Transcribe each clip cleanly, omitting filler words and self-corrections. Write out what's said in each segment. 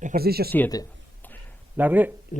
Ejercicio 7. La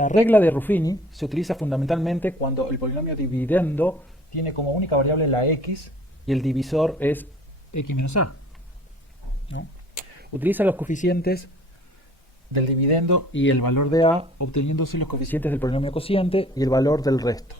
regla de Ruffini se utiliza fundamentalmente cuando el polinomio dividendo tiene como única variable la x y el divisor es x menos a, ¿no? Utiliza los coeficientes del dividendo y el valor de a, obteniéndose los coeficientes del polinomio cociente y el valor del resto.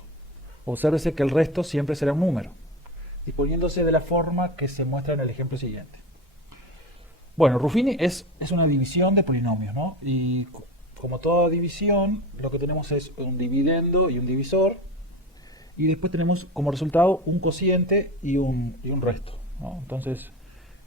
Obsérvese que el resto siempre será un número, disponiéndose de la forma que se muestra en el ejemplo siguiente. Bueno, Ruffini es una división de polinomios, ¿no? Y como toda división, lo que tenemos es un dividendo y un divisor, y después tenemos como resultado un cociente y un resto, ¿no? Entonces,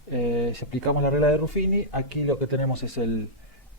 si aplicamos la regla de Ruffini, aquí lo que tenemos es el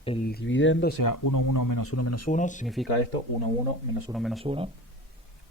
dividendo, o sea, 1, 1 menos 1 menos 1, significa esto, 1, 1 menos 1 menos 1,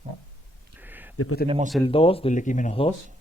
¿no? Después tenemos el 2 del x menos 2,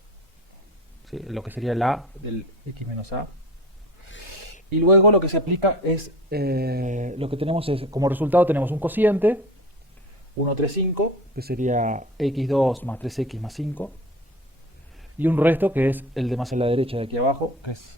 ¿sí? Lo que sería el a del x menos a. Y luego lo que se aplica es, lo que tenemos es, como resultado tenemos un cociente, 1, 3, 5, que sería x2 más 3x más 5, y un resto que es el de más a la derecha de aquí abajo,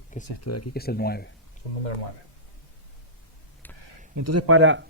que es esto de aquí, que es el 9, es un número 9. Entonces para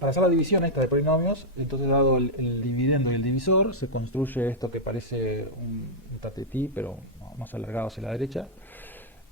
hacer la división esta de polinomios, entonces dado el dividendo y el divisor, se construye esto que parece un tatetí, pero más alargado hacia la derecha,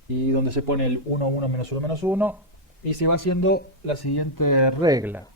y donde se pone el 1, 1 menos 1 menos 1, y se va haciendo la siguiente regla,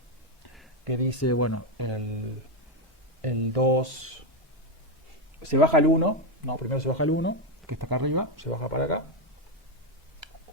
que dice, bueno, el 2, se baja el 1, no, primero se baja el 1, que está acá arriba, se baja para acá,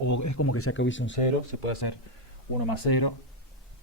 o es como que si acá hubiese un 0, se puede hacer 1 más 0,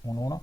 1, 1,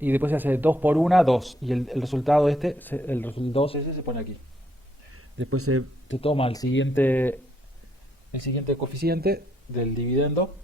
y después se hace 2 por 1, 2, y el resultado el 2 ese se pone aquí. Después se toma el siguiente coeficiente del dividendo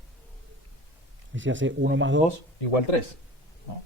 y se hace 1 más 2 igual 3, ¿no?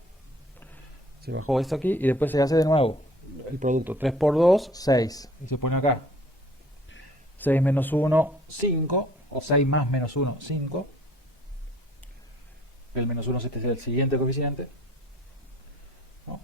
Se bajó esto aquí y después se hace de nuevo el producto. 3 por 2, 6, y se pone acá. 6 menos 1, 5, o 6 más menos 1, 5. El menos 1 es el siguiente coeficiente, ¿no?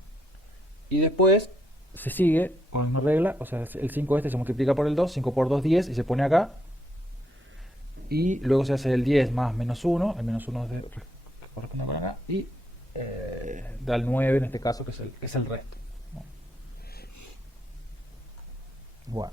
Y después se sigue con una regla, o sea, el 5 se multiplica por el 2, 5 por 2, 10, y se pone acá. Y luego se hace el 10 más menos 1, el menos 1 corresponde con acá, y da el 9 en este caso, que es el resto, ¿no? Bueno,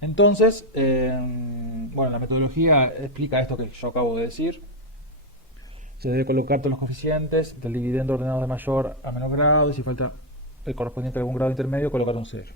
entonces, bueno, la metodología explica esto que yo acabo de decir. Se debe colocar todos los coeficientes del dividendo ordenados de mayor a menor grado, y si falta el correspondiente a algún grado intermedio, colocar un 0.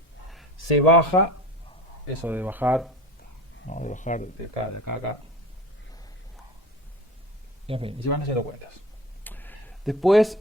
Se baja, eso de bajar, ¿no? De bajar de acá a acá. Y en fin, y se van haciendo cuentas. Después,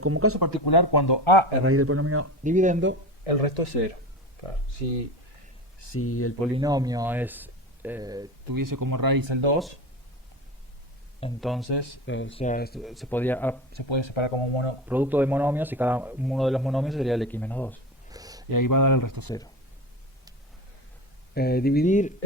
como caso particular, cuando a es raíz del polinomio dividendo, el resto es 0. Claro, si el polinomio tuviese como raíz el 2, entonces o sea, se puede separar como producto de monomios, y cada uno de los monomios sería el x menos 2. Y ahí va a dar el resto 0. Escribir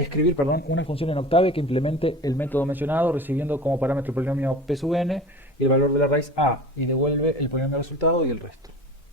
una función en octave que implemente el método mencionado, recibiendo como parámetro el polinomio p sub n y el valor de la raíz a, y devuelve el polinomio resultado y el resto,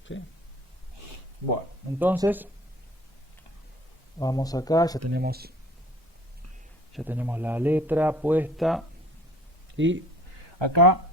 ¿sí? Bueno, entonces vamos acá, ya tenemos la letra puesta, y acá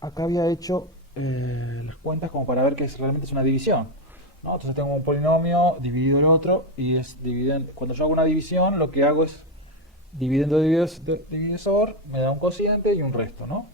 había hecho las cuentas como para ver que realmente es una división, ¿no? Entonces tengo un polinomio, dividido el otro, y cuando yo hago una división, lo que hago es dividendo divisor, me da un cociente y un resto, ¿no?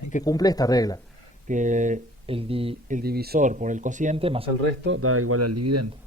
Y que cumple esta regla, que el divisor por el cociente más el resto da igual al dividendo.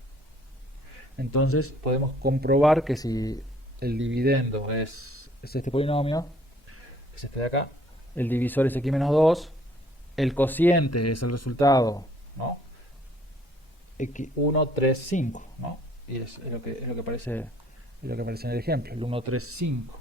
Entonces podemos comprobar que si el dividendo es este polinomio, es este de acá, el divisor es x menos 2, el cociente es el resultado, ¿no? x1, 3, 5, ¿no? Y es lo que aparece en el ejemplo, el 1, 3, 5.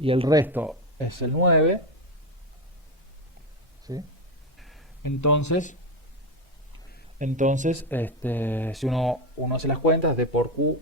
Y el resto es el 9, ¿sí? Entonces si uno hace las cuentas, d por q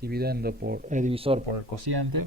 dividendo por el divisor por el cociente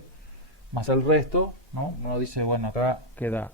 más el resto, ¿no? Uno dice, bueno, acá queda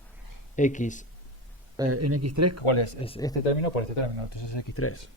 x en x3, ¿cuál es? Es este término por este término, entonces es x3.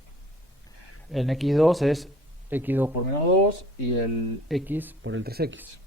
En x2 es x2 por menos 2 y el x por el 3x.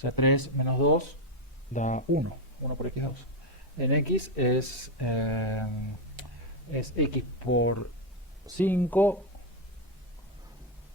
sea, 3 menos 2 da 1. 1 por x2. En x es x por 5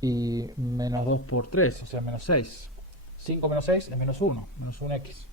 y menos 2 por 3, o sea, menos 6. 5 menos 6 es menos 1, menos 1x.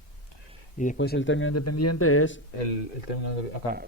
Y después el término independiente es el término de acá,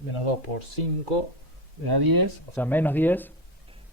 menos 2 por 5 da 10, o sea, menos 10,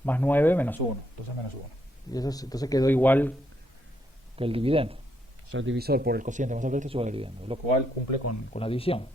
más 9, menos 1, entonces menos 1. Y eso entonces quedó igual que el dividendo. O sea, el divisor por el cociente más el resto es igual al dividendo, lo cual cumple con la división.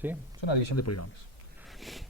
¿Sí? Es una división de polinomios.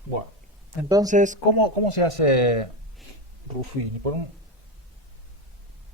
Bueno, entonces, ¿cómo se hace Ruffini?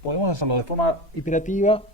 Podemos hacerlo de forma iterativa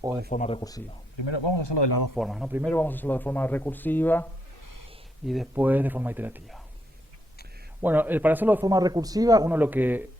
o de forma recursiva. Primero vamos a hacerlo de las dos formas, ¿no? Primero vamos a hacerlo de forma recursiva y después de forma iterativa. Bueno, para hacerlo de forma recursiva, uno lo que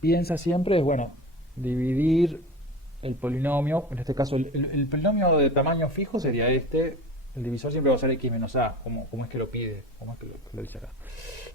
piensa siempre es, bueno, dividir el polinomio, en este caso el polinomio de tamaño fijo sería este, el divisor siempre va a ser x menos a, como es que lo pide, como es que lo dice acá.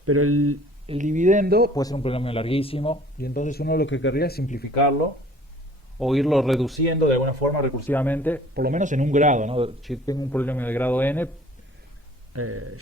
Pero el dividendo puede ser un polinomio larguísimo, y entonces uno lo que querría es simplificarlo, o irlo reduciendo de alguna forma recursivamente, por lo menos en un grado, ¿no? Si tengo un polinomio de grado n,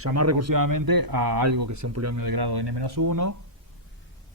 llamar recursivamente a algo que sea un polinomio de grado n-1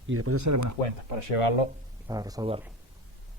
y después hacer algunas cuentas para llevarlo, para resolverlo,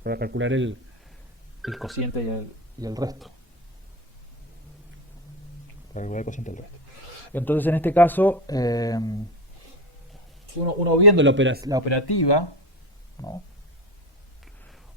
para calcular el cociente y el resto. Para calcular el cociente y el resto. Entonces, en este caso, uno viendo la operativa, ¿no?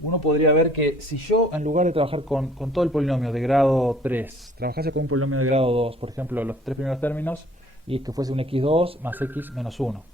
Uno podría ver que si yo, en lugar de trabajar con todo el polinomio de grado 3, trabajase con un polinomio de grado 2, por ejemplo, los tres primeros términos, y que fuese un x2 más x menos 1.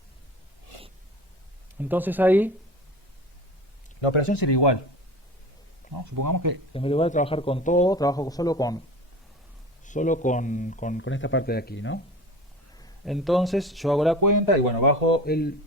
Entonces ahí, la operación sería igual, ¿no? Supongamos que en lugar de trabajar con todo, trabajo solo con esta parte de aquí, ¿no? Entonces yo hago la cuenta y bueno, bajo el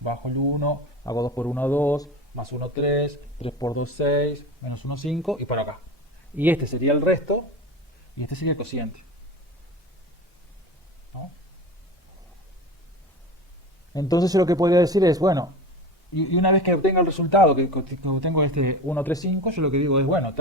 1, hago 2 por 1, 2, más 1, 3, 3 por 2, 6, menos 1, 5 y para acá. Y este sería el resto y este sería el cociente, ¿no? Entonces yo lo que podría decir es, bueno, y una vez que obtenga el resultado, que obtengo este 1, 3, 5, yo lo que digo es, bueno,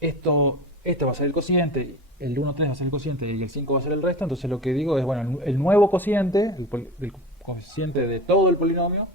este va a ser el cociente, el 1, 3 va a ser el cociente y el 5 va a ser el resto, entonces lo que digo es, bueno, el nuevo cociente, el cociente de todo el polinomio,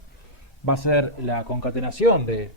va a ser la concatenación del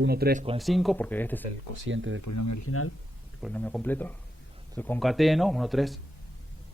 1, 3 con el 5, porque este es el cociente del polinomio original, el polinomio completo. Entonces concateno 1, 3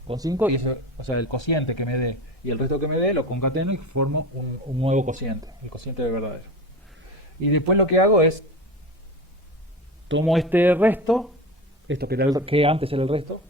con 5, y eso, o sea, el cociente que me dé y el resto que me dé lo concateno y formo un nuevo cociente, el cociente de verdadero. Y después lo que hago es, tomo este resto, esto que antes era el resto,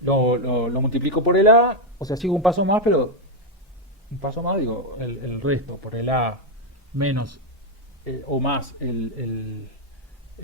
lo multiplico por el a, o sea, sigo un paso más, pero un paso más, digo, el resto por el a menos o más el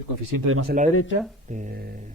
coeficiente de masa a la derecha del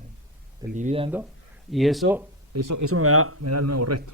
dividendo, y eso me da el nuevo resto.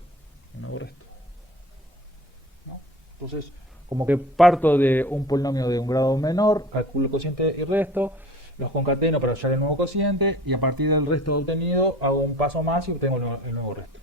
¿No? Entonces, como que parto de un polinomio de un grado menor, calculo el cociente y resto, los concateno para hallar el nuevo cociente, y a partir del resto obtenido hago un paso más y obtengo el nuevo resto.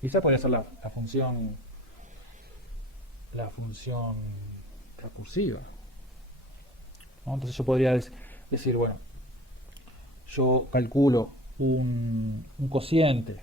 Y esa podría ser la función recursiva, ¿no? Entonces yo podría decir, bueno, yo calculo un cociente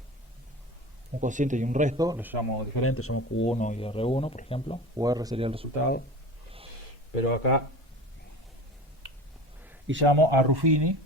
y un resto, lo llamo diferente, llamo Q1 y R1, por ejemplo. QR sería el resultado, pero acá, y llamo a Ruffini,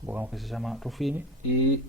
supongamos que se llama Ruffini, y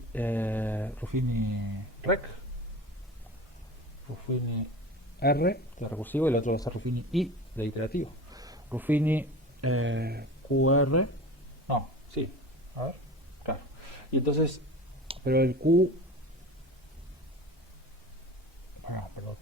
Ruffini Rec, Ruffini R de recursivo, y el otro va a ser Ruffini I de iterativo. Ruffini QR, no, sí, a ver, claro. Y entonces, pero el Q, perdón.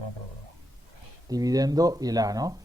Dividendo y el A, ¿no?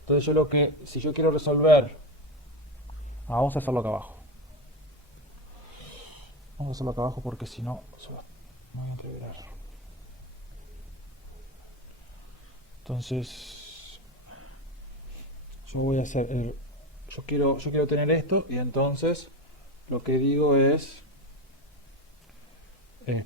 Entonces si yo quiero resolver, vamos a hacerlo acá abajo. Vamos a hacerlo acá abajo porque si no, me voy a entreverar. Entonces, yo voy a hacer, yo quiero tener esto, y entonces lo que digo es, ¿qué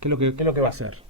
es lo que va a hacer?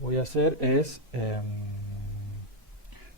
voy a hacer es,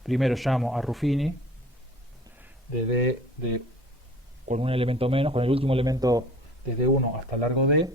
primero llamo a Ruffini con un elemento menos, con el último elemento desde 1 hasta largo D,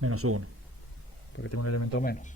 menos 1, porque tengo un elemento menos.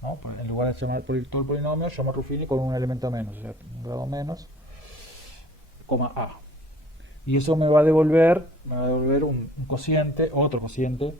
¿No? En lugar de llamar por todo el polinomio, llamo a Ruffini con un elemento menos, o sea, un grado menos, coma A. Y eso me va a devolver un cociente, otro cociente,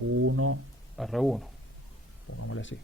Q1 R1. Pongámosle así.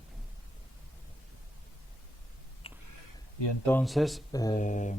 Y entonces, yo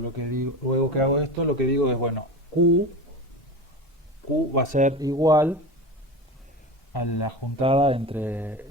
lo que digo, luego que hago esto, lo que digo es, bueno, Q va a ser igual a la juntada entre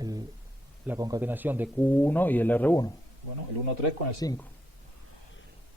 la concatenación de Q1 y el R1. Bueno, el 1, 3 con el 5.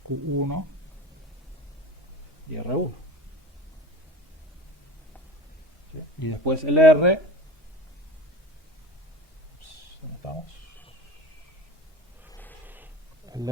Q1 y R1. ¿Sí? Y después el R. ¿Dónde estamos? El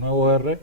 nuevo R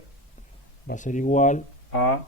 va a ser igual a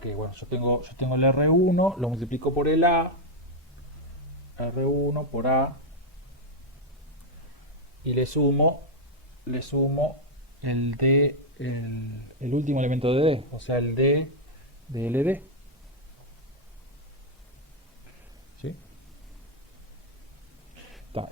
que, bueno, yo tengo el R1, lo multiplico por el A, R1 por A, y le sumo el D, el último elemento de D, o sea, el D de LD. ¿Sí?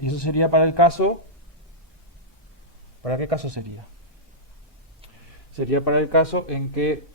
Y eso sería para el caso. ¿Para qué caso sería? Sería para el caso en que,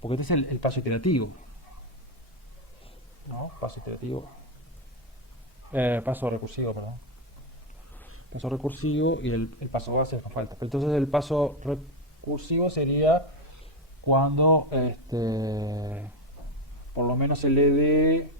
porque este es el paso iterativo, ¿no? Paso iterativo, paso recursivo, perdón. Paso recursivo y el paso base no falta. Pero entonces el paso recursivo sería cuando por lo menos el ED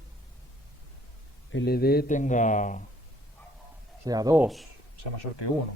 sea 2, sea mayor que 1.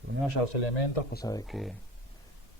Por lo menos haya 2 elementos, cosa de que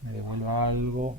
me devuelva algo.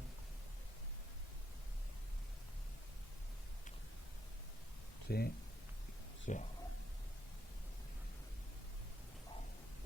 ¿Sí? Sí.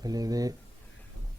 LD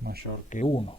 mayor que 1.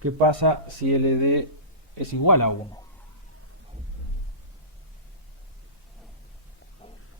¿Qué pasa si LD es igual a 1?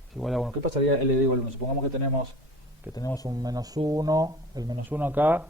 Es igual a 1. ¿Qué pasaría LD igual a 1? Supongamos que tenemos un menos 1, el menos 1 acá,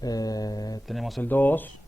tenemos el 2,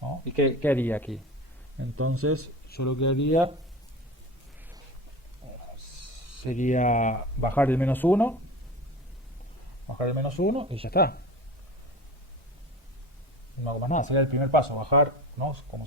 ¿no? ¿Y qué haría aquí? Entonces yo lo que haría sería bajar el menos 1 y ya está. No hago más nada, sería el primer paso, bajar, ¿no? Como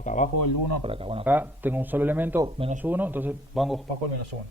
acá, bajo el 1 para acá. Bueno, acá tengo un solo elemento, menos 1, entonces bajo el menos 1.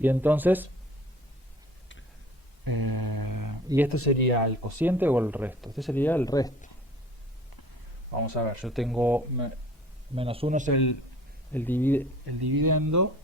Y entonces, y esto sería el cociente o el resto. Este sería el resto. Vamos a ver, yo tengo menos 1 es el dividendo,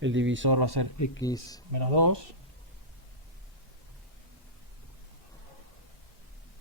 el divisor va a ser x menos 2,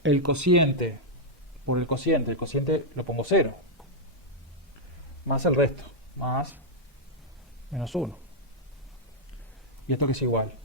el cociente lo pongo 0, más el resto, más menos 1. ¿Y esto que es igual?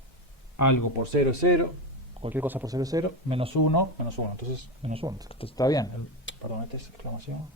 Algo por 0 es 0, cualquier cosa por 0 es 0, menos 1, entonces menos 1, esto está bien, perdón, esta es exclamación,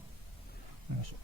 menos 1.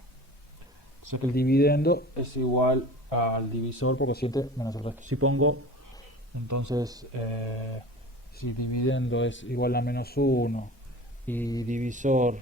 Entonces que el dividendo es igual al divisor por cociente menos el resto. Si pongo, entonces, si dividendo es igual a menos 1 y divisor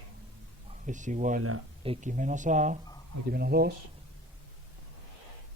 es igual a x menos a, x menos 2,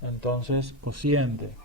entonces cociente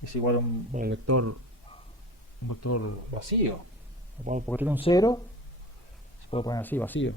es igual a un vector vacío, porque tiene un 0, se puede poner así, vacío,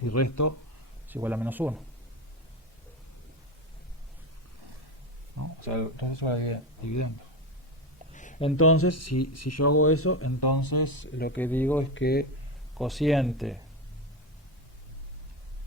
y resto es igual a menos 1, ¿no? O sea, entonces se va dividiendo. Entonces, si yo hago eso, entonces lo que digo es que cociente,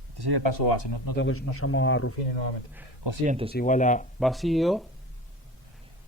este sería el paso base, no llamo a Ruffini nuevamente, cociente es igual a vacío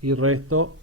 y resto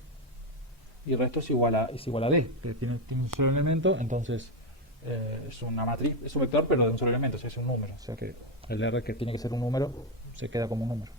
es igual a D, que tiene un solo elemento, entonces es una matriz, es un vector pero de un solo elemento, o sea, es un número, o sea que el R, que tiene que ser un número, se queda como un número.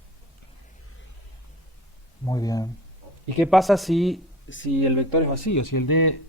Muy bien. ¿Y qué pasa si el vector es vacío? Si el D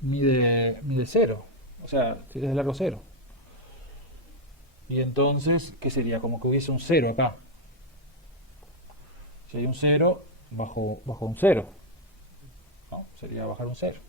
mide cero. O sea, si es de largo cero. Y entonces, ¿qué sería? Como que hubiese un cero acá. Si hay un cero, bajo un cero, ¿no? Sería bajar un cero.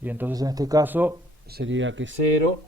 Y entonces en este caso sería que cero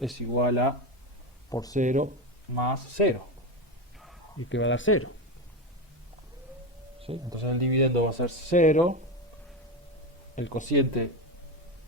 es igual a por cero más cero. Y que va a dar cero. ¿Sí? Entonces el dividendo va a ser cero. El cociente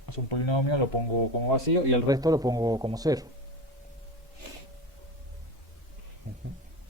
es un polinomio, lo pongo como vacío y el resto lo pongo como cero.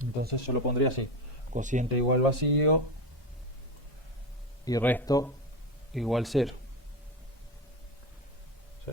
Entonces yo lo pondría así. Cociente igual vacío y resto igual cero. ¿Sí?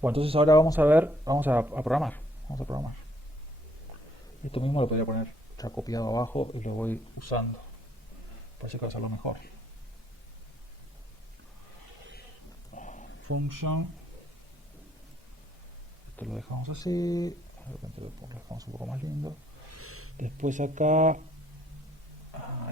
Bueno, entonces ahora vamos a ver, vamos a programar. Vamos a programar. Esto mismo lo podría poner ya copiado abajo y lo voy usando. Parece que va a ser lo mejor. Function. Esto lo dejamos así. De repente lo dejamos un poco más lindo. Después acá.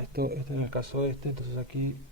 Este es el caso este. Entonces aquí.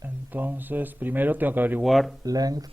Entonces, primero tengo que averiguar length.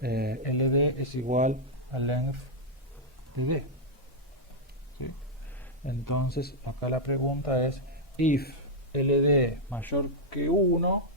LD es igual a length de D. ¿Sí? Entonces, acá la pregunta es: if LD mayor que 1,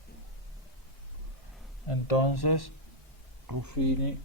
entonces Ruffini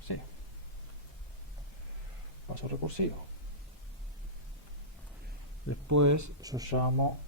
sí, paso recursivo. Después yo llamo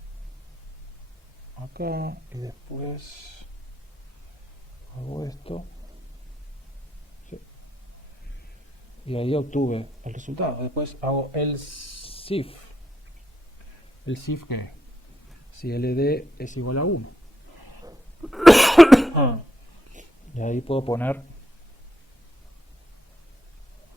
acá y después hago esto. Sí. Y ahí obtuve el resultado. Después hago el SIF. ¿El SIF qué? Si LD es igual a 1. Y ahí puedo poner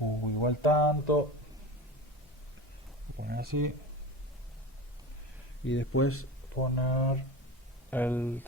igual tanto. Voy a poner así. Y después poner el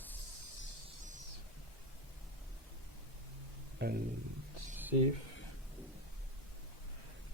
SIF.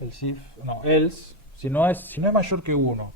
El SIF. No, else. Si no es mayor que 1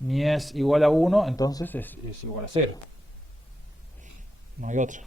ni es igual a 1, entonces es igual a 0. No hay otra.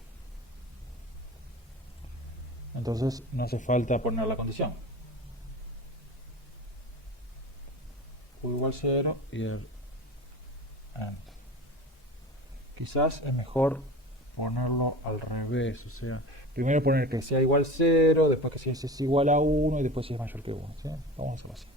Entonces no hace falta poner la condición. U igual 0 y el AND. Quizás es mejor ponerlo al revés, o sea, primero poner que sea igual 0, después que si es igual a 1 y después si es mayor que 1. ¿Sí? Vamos a hacerlo así.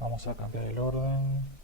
Vamos a cambiar el orden.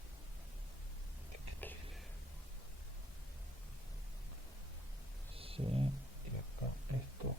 Sí, y acá esto.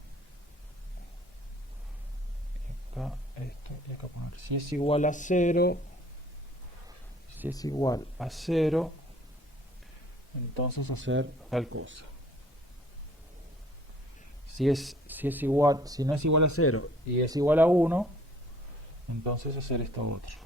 Y acá esto. Y acá poner si es igual a 0. Si es igual a 0, entonces hacer tal cosa. Si no es igual a 0 y es igual a 1, entonces hacer esto otro.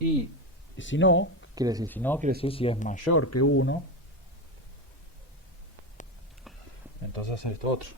Y si no, ¿qué quiere decir? Si no, quiere decir si es mayor que 1, entonces hacer esto otro.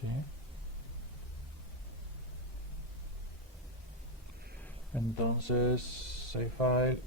¿Sí? Entonces, save file.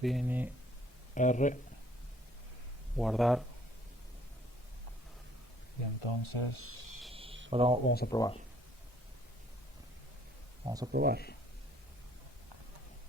Fini R, guardar. Y entonces, ahora vamos a probar. Vamos a probar.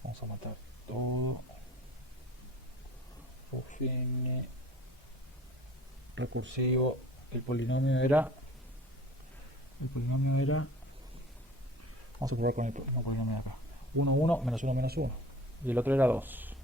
Vamos a matar todo. Fini recursivo. El polinomio era. Vamos a probar con el polinomio de acá. 1, 1, menos 1, menos 1. Y el otro era 2.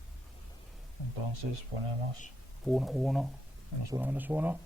Entonces ponemos 1, 1, menos 1, menos 1.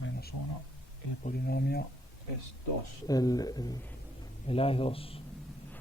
Menos 1. Y el polinomio es 2. El A es 2.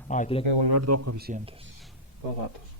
Y tiene que devolver dos coeficientes. Dos datos.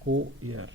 Q y R.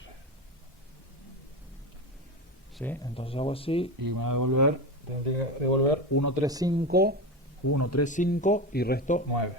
¿sí? Entonces hago así y me va a devolver, tendría que devolver 135, 135 y resto 9.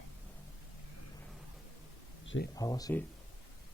¿Sí? Hago así.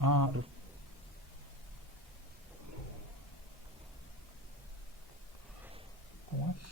Ah, ¿cómo es?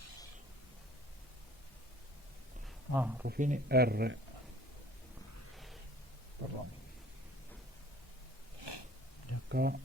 Ah, Ruffini R. Perdón. Y acá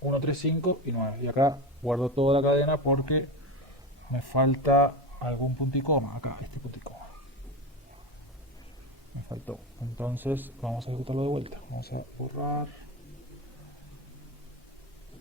1, 3, 5 y 9. Y acá guardo toda la cadena porque me falta algún punto y coma. Acá, este punto y coma. Me faltó. Entonces vamos a ejecutarlo de vuelta. Vamos a borrar.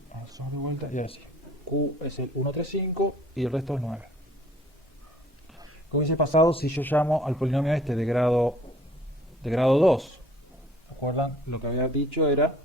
Vamos a hacerlo de vuelta y ahora sí. Q es el 1, 3, 5 y el resto es 9. ¿Qué hubiese pasado si yo llamo al polinomio este de grado 2? ¿Recuerdan? Lo que había dicho era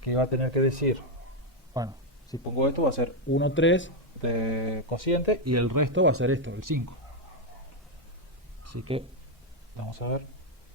que iba a tener que decir, bueno, si pongo esto va a ser 1, 3 de cociente y el resto va a ser esto, el 5. Así que vamos a ver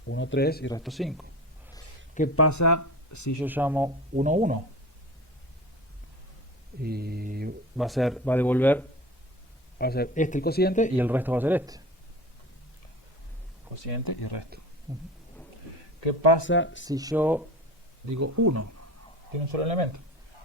1, 3 y resto 5. ¿Qué pasa si yo llamo 1, 1? Y va a devolver, va a ser este el cociente y el resto va a ser este. Cociente y resto. ¿Qué pasa si yo digo 1? Tiene un solo elemento.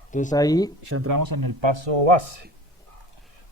Entonces ahí ya entramos en el paso base.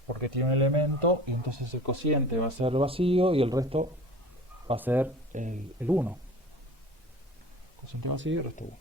Porque tiene un elemento y entonces el cociente va a ser vacío y el resto va a ser el 1. Cociente vacío y el resto 1.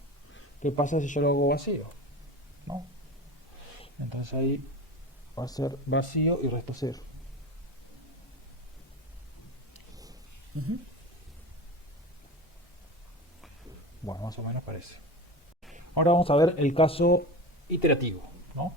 ¿Qué pasa si yo lo hago vacío? ¿No? Entonces ahí va a ser vacío y resto 0. Bueno, más o menos parece. Ahora vamos a ver el caso iterativo, ¿no?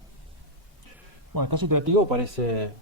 Bueno, el caso iterativo parece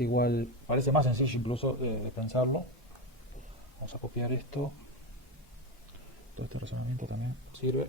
igual, parece más sencillo incluso de pensarlo. Vamos a copiar esto. Todo este razonamiento también sirve.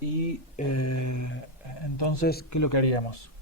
Y entonces, ¿qué es lo que haríamos?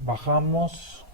Bajamos,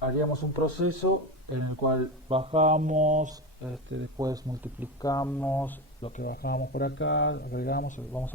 haríamos un proceso en el cual bajamos, después multiplicamos lo que bajamos por acá, agregamos, vamos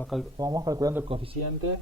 calculando el coeficiente,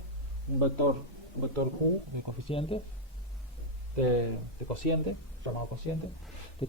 un vector Q de coeficiente, de cociente, llamado cociente, que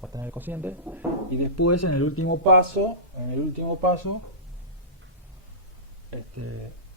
va a tener el cociente, y después en el último paso,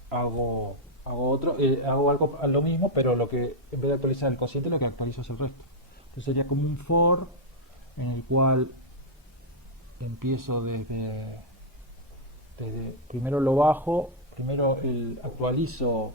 hago algo a lo mismo, pero lo que en vez de actualizar el cociente, lo que actualizo es el resto. Entonces sería como un for en el cual empiezo desde primero lo bajo, primero actualizo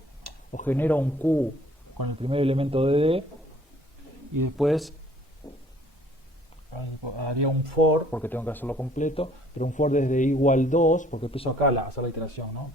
o genero un Q con el primer elemento de D y después haría un for, porque tengo que hacerlo completo, pero un for desde igual 2, porque empiezo acá a hacer la iteración, ¿no?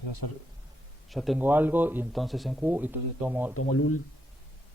Ya tengo algo y entonces en Q, entonces tomo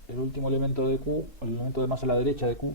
el último elemento de Q, el elemento de más a la derecha de Q,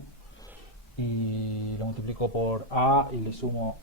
y lo multiplico por A y le sumo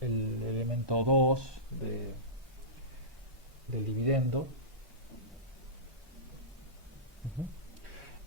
el elemento 2 del dividendo.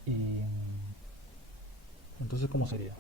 Y entonces, ¿cómo sería?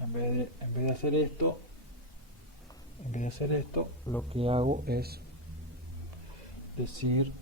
En vez de hacer esto, lo que hago es decir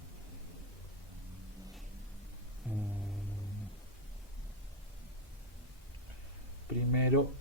primero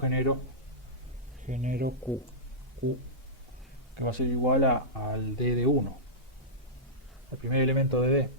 genero Q, que va a ser igual al D de 1, el primer elemento de D,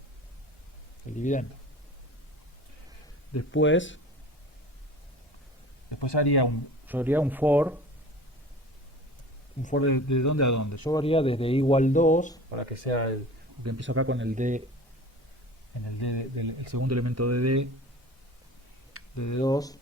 el dividendo. Después haría un for. ¿Un for de dónde a dónde? Yo haría desde igual 2, para que sea que empiezo acá con el D, el segundo elemento de D, de 2,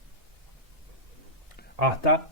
hasta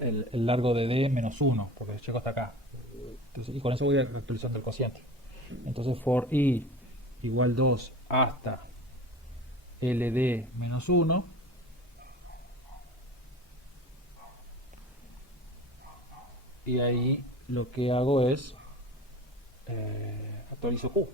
el largo de D menos 1, porque llego hasta acá. Entonces, y con eso voy actualizando el cociente. Entonces for I igual 2 hasta LD menos 1. Y ahí lo que hago es actualizo Q.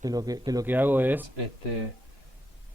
que hago es,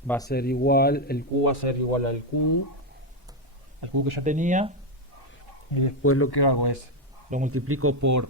va a ser igual, el Q va a ser igual al Q que ya tenía, y después lo que hago es, lo multiplico por,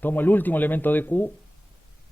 tomo el último elemento de Q,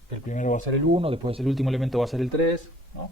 que el primero va a ser el 1, después el último elemento va a ser el 3, ¿no?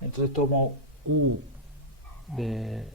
Entonces tomo Q de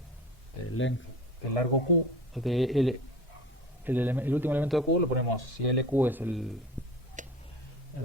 length, del largo Q, el último elemento de Q lo ponemos, si LQ es el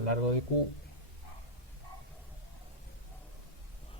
largo de Q.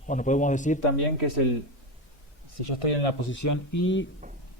Bueno, podemos decir también que es si yo estoy en la posición I,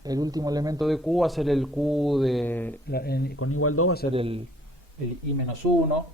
el último elemento de Q va a ser el Q con igual 2 va a ser el I menos 1.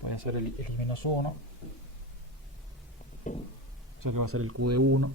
Puede ser el I menos 1. O sea que va a ser el Q de 1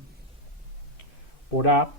por A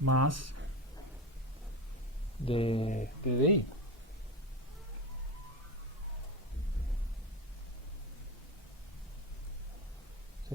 más de I. ¿Sí?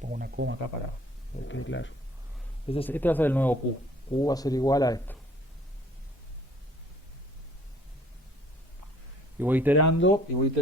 Pongo una coma acá para que quede claro. Entonces este va a ser el nuevo Q. Q va a ser igual a esto. Y voy iterando, y voy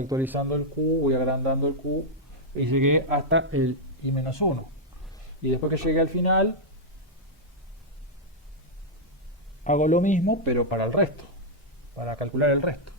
actualizando el Q, voy agrandando el Q, y llegué hasta el I menos 1. Y después que llegue al final, hago lo mismo, pero para el resto, para calcular el resto.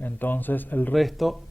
Entonces el resto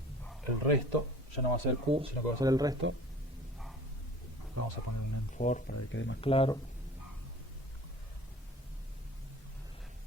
ya no va a ser Q, sino que va a ser el resto. Vamos a poner un enfor para que quede más claro.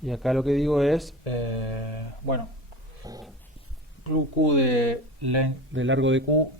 Y acá lo que digo es, bueno, Q de largo de Q.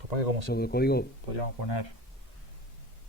Capaz que como pseudocódigo podríamos poner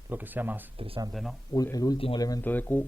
lo que sea más interesante, ¿no? El último elemento de Q,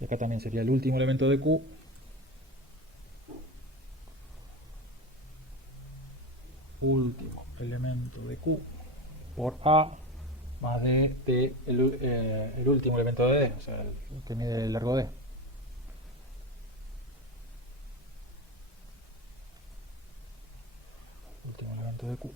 y acá también sería el último elemento de Q, último elemento de Q por A más D el último elemento de D, o sea, el que mide el largo D. Último elemento de Q,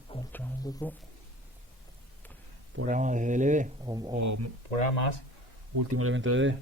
por A más de DLD, o por A más último elemento de D.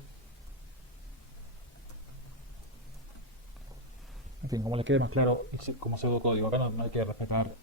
En fin, como les quede más claro, como pseudocódigo, acá no hay que respetar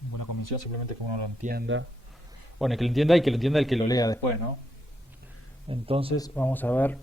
ninguna convención, simplemente que uno lo entienda. Bueno, que lo entienda y que lo entienda el que lo lea después, ¿no? Entonces vamos a ver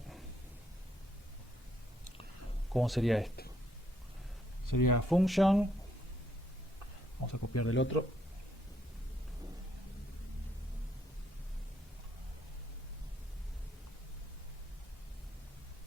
cómo sería este. Sería function, vamos a copiar del otro.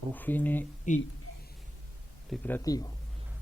Ruffini I, creativo.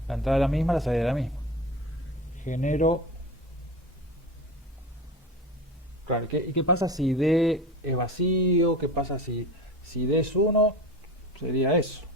La entrada es la misma, la salida es la misma. Genero. Claro, ¿y qué pasa si D es vacío? ¿Qué pasa si D es 1? Sería eso.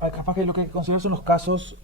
Capaz que lo que hay que considerar son los casos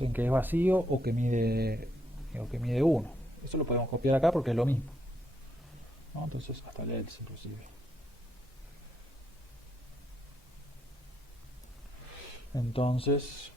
en que es vacío o que mide 1. Eso lo podemos copiar acá porque es lo mismo, ¿no? Entonces hasta el else inclusive. Entonces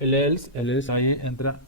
el else ahí entra.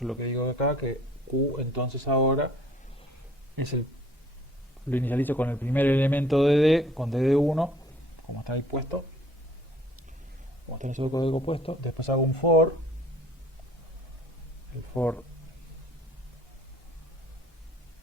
Yo lo que digo acá que Q entonces ahora es lo inicializo con el primer elemento de D, con D de 1, como está ahí puesto, como está en el código puesto. Después hago un for, el for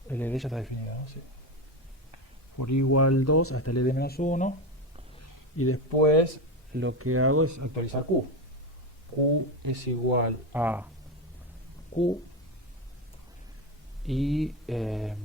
LD ya está definido, ¿no? Sí. For igual 2 hasta LD menos 1, y después lo que hago es actualizar Q. Q es igual a Q y ¿qué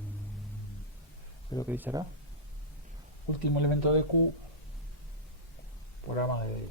es lo que dice acá? Último elemento de Q por A más de D.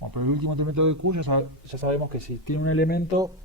Bueno, pero el último elemento de Q ya sabemos que si tiene un elemento,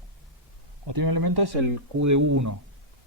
o tiene un elemento es el Q de 1.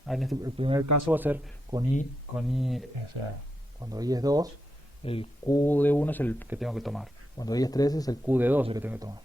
En el primer caso va a ser con I, o sea, cuando I es 2, el Q de 1 es el que tengo que tomar. Cuando i es 3 es el q de 2 el que tengo que tomar.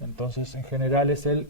Entonces, en general es el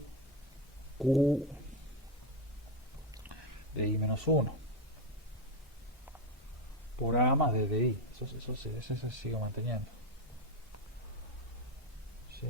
q de i menos 1 por a más d de i. Eso se sigue manteniendo. ¿Sí?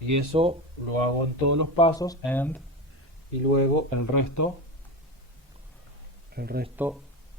Y eso lo hago en todos los pasos, and, y luego el resto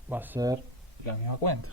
va a ser la misma cuenta.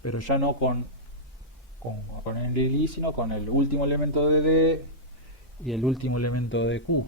Pero ya no con el i, sino con el último elemento de d y el último elemento de q.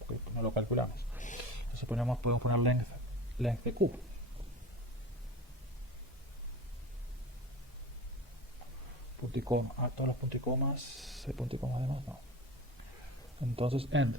Porque no lo calculamos. Entonces podemos poner length de q. Punto y coma. Todos los puntos y comas. ¿Hay punto y coma además? No. Entonces, end.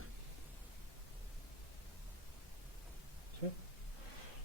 ¿Sí?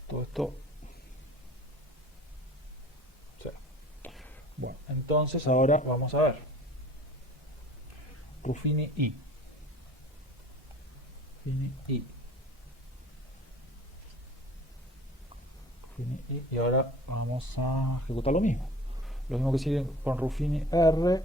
Todo esto. Sí. Bueno, entonces ahora vamos a ver. Ruffini I. Ruffini I. Ruffini I. Y ahora vamos a ejecutar lo mismo. Lo mismo que sigue con Ruffini R.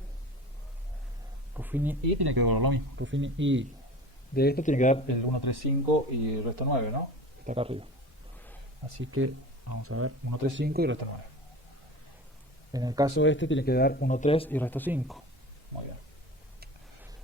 Ruffini I tiene que dar lo mismo. Ruffini I de esto tiene que dar el 135 y el resto 9, ¿no? Está acá arriba. Así que vamos a ver 135 y el resto 9. En el caso este tiene que dar 1,3 y el resto 5. Muy bien.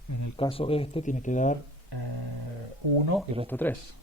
En el caso este tiene que dar 1 y el resto 3.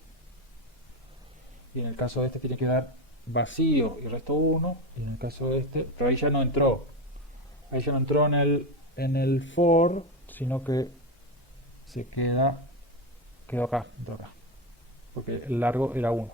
Y en el caso este tiene que dar vacío y el resto 1. Y en el caso este, pero ahí ya no entró. Ahí ya no entró en el for, sino que se quedó acá, porque el largo era 1,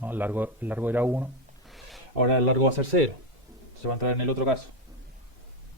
¿no? El largo era 1, ahora el largo va a ser 0, se va a entrar en el otro caso,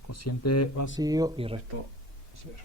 cociente vacío y resto 0.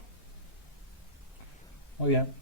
Muy bien,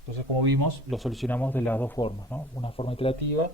entonces, como vimos, lo solucionamos de las dos formas, ¿no? Una forma iterativa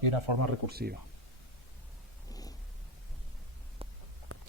y una forma recursiva.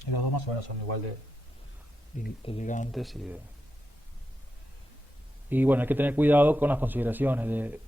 Y los dos más o menos son igual de elegantes y bueno, hay que tener cuidado con las consideraciones de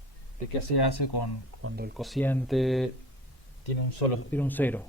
qué se hace cuando el cociente tiene un 0.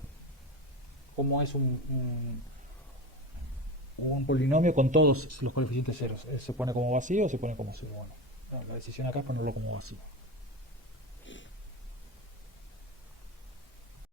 ¿Cómo es un polinomio con todos los coeficientes ceros? ¿Se pone como vacío o se pone como 0? Bueno, la decisión acá es ponerlo como vacío.